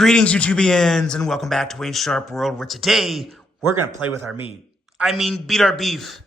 Greetings, YouTubians, and welcome back to Wayne's Sharp World, where today we're going to play with our meat. I mean, beat our beef.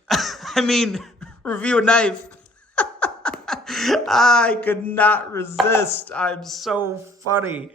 Review a knife. I could not resist. I'm so funny.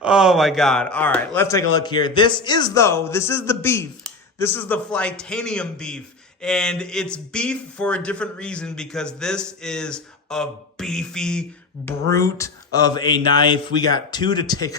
Oh my God. All right, let's take a look here. This is the beef. This is the Flytanium beef. And it's beef for a different reason because this is a beefy brute of a knife. We got two to take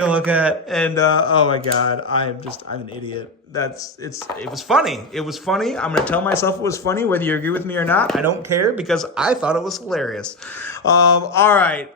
a look at, and oh my God, I'm an idiot. It was funny. It was funny. I'm gonna tell myself it was funny, whether you agree with me or not. I don't care because I thought it was hilarious. All right,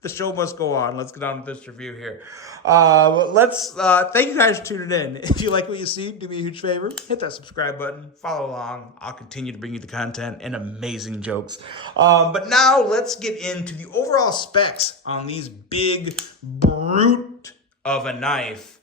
the show must go on. Let's get on with this review here. Thank you guys for tuning in. If you like what you see, do me a huge favor. Hit that subscribe button. Follow along. I'll continue to bring you the content and amazing jokes. But now let's get into the overall specs on these big brute of a knife.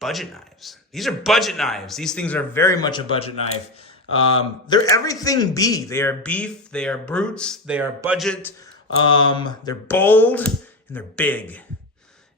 Budget knives. These are budget knives. These things are very much a budget knife. They're everything B. They are beef. They are brutes. They are budget. They're bold and they're big.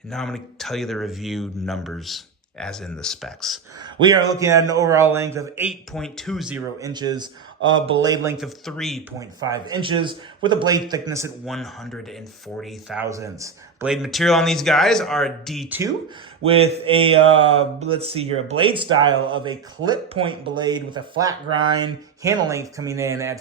And now I'm going to tell you the review numbers, as in the specs. We are looking at an overall length of 8.20 inches, a blade length of 3.5 inches, with a blade thickness at 140 thousandths. Blade material on these guys are D2, with a, a blade style of a clip point blade with a flat grind, handle length coming in at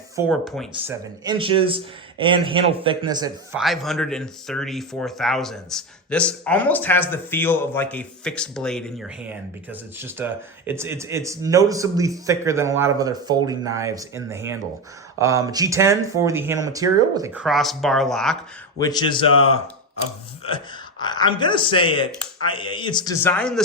4.7 inches, and handle thickness at 534 thousandths. This almost has the feel of like a fixed blade in your hand because it's just it's noticeably thicker than a lot of other folding knives in the handle. G10 for the handle material with a crossbar lock, which is I'm gonna say it's designed the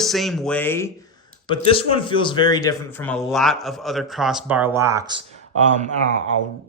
same way, but this one feels very different from a lot of other crossbar locks. I'll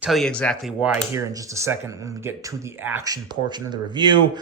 tell you exactly why here in just a second when we get to the action portion of the review.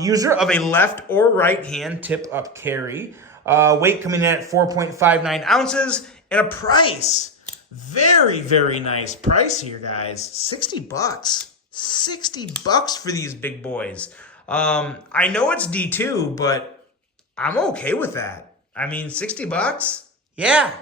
User of a left or right hand tip up carry. Weight coming in at 4.59 ounces, and a price. Very, very nice price here, guys. 60 bucks. 60 bucks for these big boys. I know it's D2, but I'm okay with that. I mean, 60 bucks? Yeah.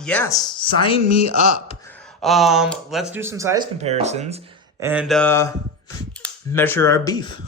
Yes. Sign me up. Let's do some size comparisons and measure our beef.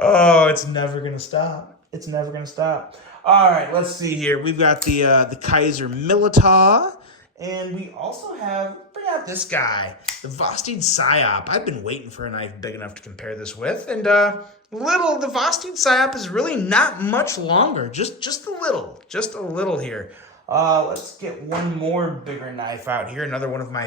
Oh, it's never gonna stop. It's never gonna stop. All right, let's see here. We've got the Kaiser Militar, and we also have, bring out this guy, the Vostede Psyop. I've been waiting for a knife big enough to compare this with, and the Vostede Psyop is really not much longer, just a little here. Let's get one more bigger knife out here. Another one of my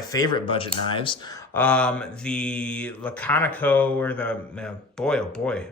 favorite budget knives. The Laconico, or the, boy, oh boy.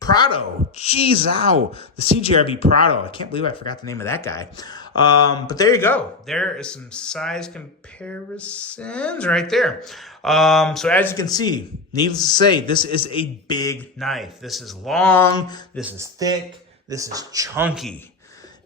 Prado. Jeez, ow. The CGRB Prado. I can't believe I forgot the name of that guy. But there you go. There is some size comparisons right there. So as you can see, needless to say, this is a big knife. This is long. This is thick. This is chunky.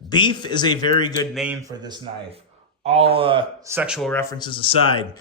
Beef is a very good name for this knife. All sexual references aside,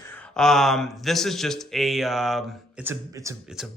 this is just it's a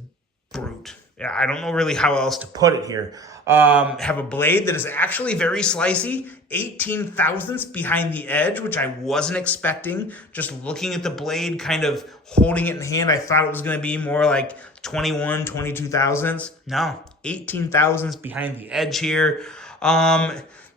brute. Yeah, I don't know really how else to put it here. Have a blade that is actually very slicey, 18 thousandths behind the edge, which I wasn't expecting. Just looking at the blade, kind of holding it in hand, I thought it was going to be more like 21, 22 thousandths. No, 18 thousandths behind the edge here.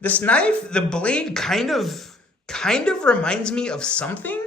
This knife, the blade kind of reminds me of something,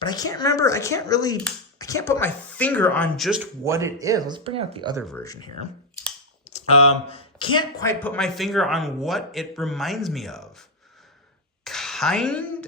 but I can't remember. I can't put my finger on just what it is. Let's bring out the other version here. Can't quite put my finger on what it reminds me of. Kind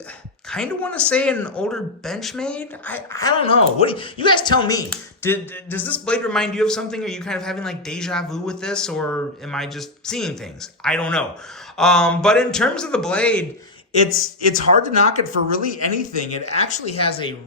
of want to say an older Benchmade. I don't know. What do you guys tell me? Does this blade remind you of something? Are you kind of having like deja vu with this, or am I just seeing things? I don't know. But in terms of the blade, it's hard to knock it for really anything. It actually has a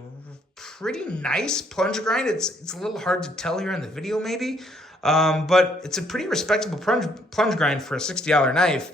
pretty nice plunge grind. It's a little hard to tell here in the video maybe, but it's a pretty respectable plunge grind for a $60 knife.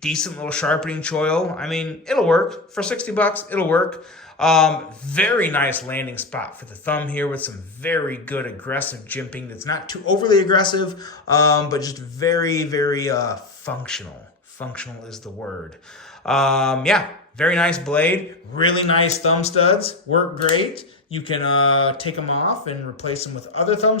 Decent little sharpening choil. I mean, it'll work for 60 bucks. It'll work. Very nice landing spot for the thumb here with some very good aggressive jimping that's not too overly aggressive, but just very, very functional. Functional is the word. Yeah, very nice blade. Really nice thumb studs. Work great. You can take them off and replace them with other thumb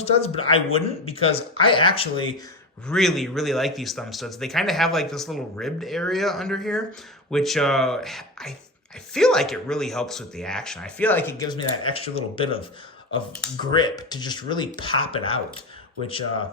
studs, but I wouldn't because I actually really, really like these thumb studs. They kind of have like this little ribbed area under here, which I feel like it really helps with the action. I feel like it gives me that extra little bit of grip to just really pop it out, which I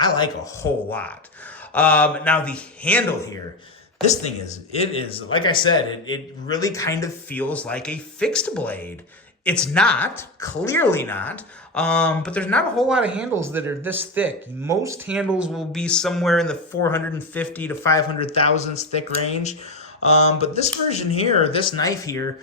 like a whole lot. Now the handle here, this thing is, like I said, it really kind of feels like a fixed blade. It's not, clearly not, but there's not a whole lot of handles that are this thick. Most handles will be somewhere in the 450 to 500 thousandths thick range. But this version here, this knife here,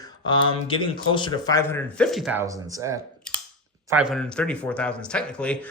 getting closer to 550 thousandths at 534 thousandths technically,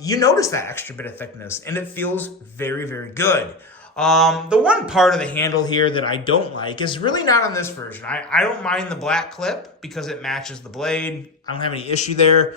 you notice that extra bit of thickness, and it feels very, very good. The one part of the handle here that I don't like is really not on this version. I don't mind the black clip because it matches the blade. I don't have any issue there.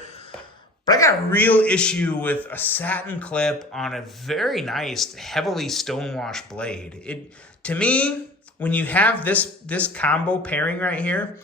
But I got a real issue with a satin clip on a very nice, heavily stonewash blade. To me, when you have this combo pairing right here,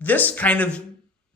this kind of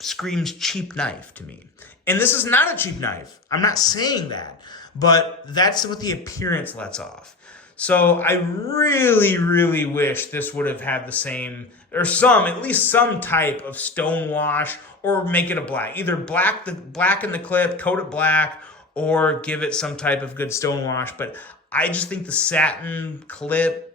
screams cheap knife to me. And this is not a cheap knife. I'm not saying that. But that's what the appearance lets off. So I really, really wish this would have had the same, or at least some type of stonewash, or make it a black. Either blacken the clip, coat it black, or give it some type of good stonewash. But I just think the satin clip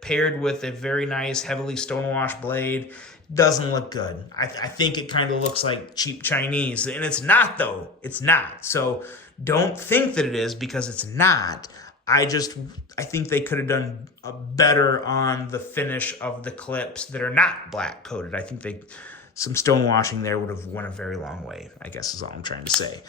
paired with a very nice, heavily stonewashed blade doesn't look good. I think it kind of looks like cheap Chinese. And it's not, though. It's not. So don't think that it is, because it's not. I think they could have done better on the finish of the clips that are not black coated. I think some stonewashing there would have went a very long way, I guess is all I'm trying to say.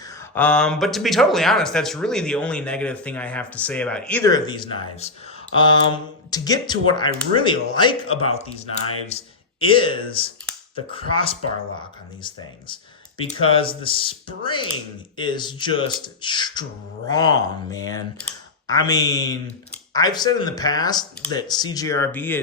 But to be totally honest, that's really the only negative thing I have to say about either of these knives. To get to what I really like about these knives is the crossbar lock on these things, because the spring is just strong, man. I mean, I've said in the past that CJRB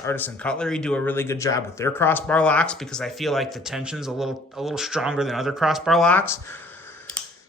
/ Artisan Cutlery do a really good job with their crossbar locks, because I feel like the tension's a little stronger than other crossbar locks.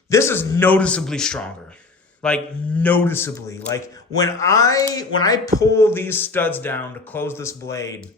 This is noticeably stronger. Like, noticeably. Like, when I pull these studs down to close this blade,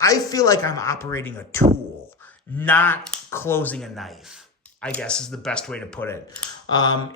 I feel like I'm operating a tool, not closing a knife, I guess is the best way to put it,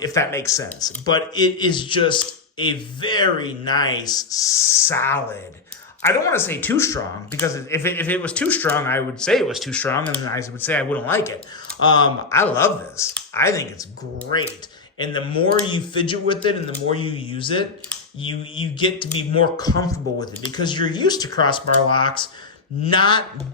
if that makes sense. But it is just a very nice, solid. I don't want to say too strong, because if it was too strong, I would say it was too strong, and then I would say I wouldn't like it. I love this. I think it's great. And the more you fidget with it and the more you use it, you get to be more comfortable with it, because you're used to crossbar locks not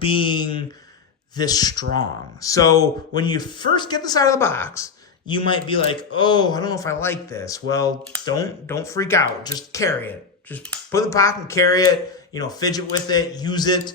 being this strong. So when you first get this out of the box, you might be like, oh, I don't know if I like this. Well, don't freak out. Just carry it. Just put it in the pocket and carry it. Fidget with it, use it.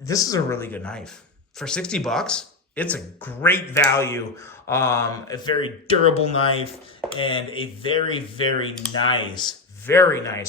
This is a really good knife. For $60, it's a great value. A very durable knife, and a very, very nice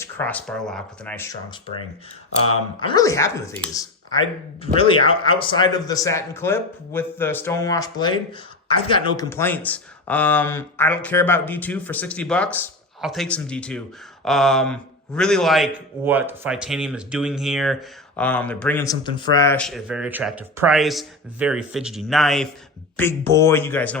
crossbar lock with a nice strong spring. I'm really happy with these. I really, outside of the satin clip with the stonewash blade, I've got no complaints. I don't care about D2 for $60. I'll take some D2. Really like what Titanium is doing here. They're bringing something fresh at a very attractive price, very fidgety knife, big boy. You guys know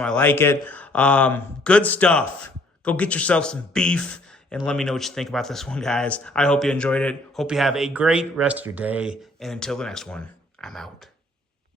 I like it. Good stuff. Go get yourself some beef and let me know what you think about this one, guys. I hope you enjoyed it. Hope you have a great rest of your day. And until the next one, I'm out.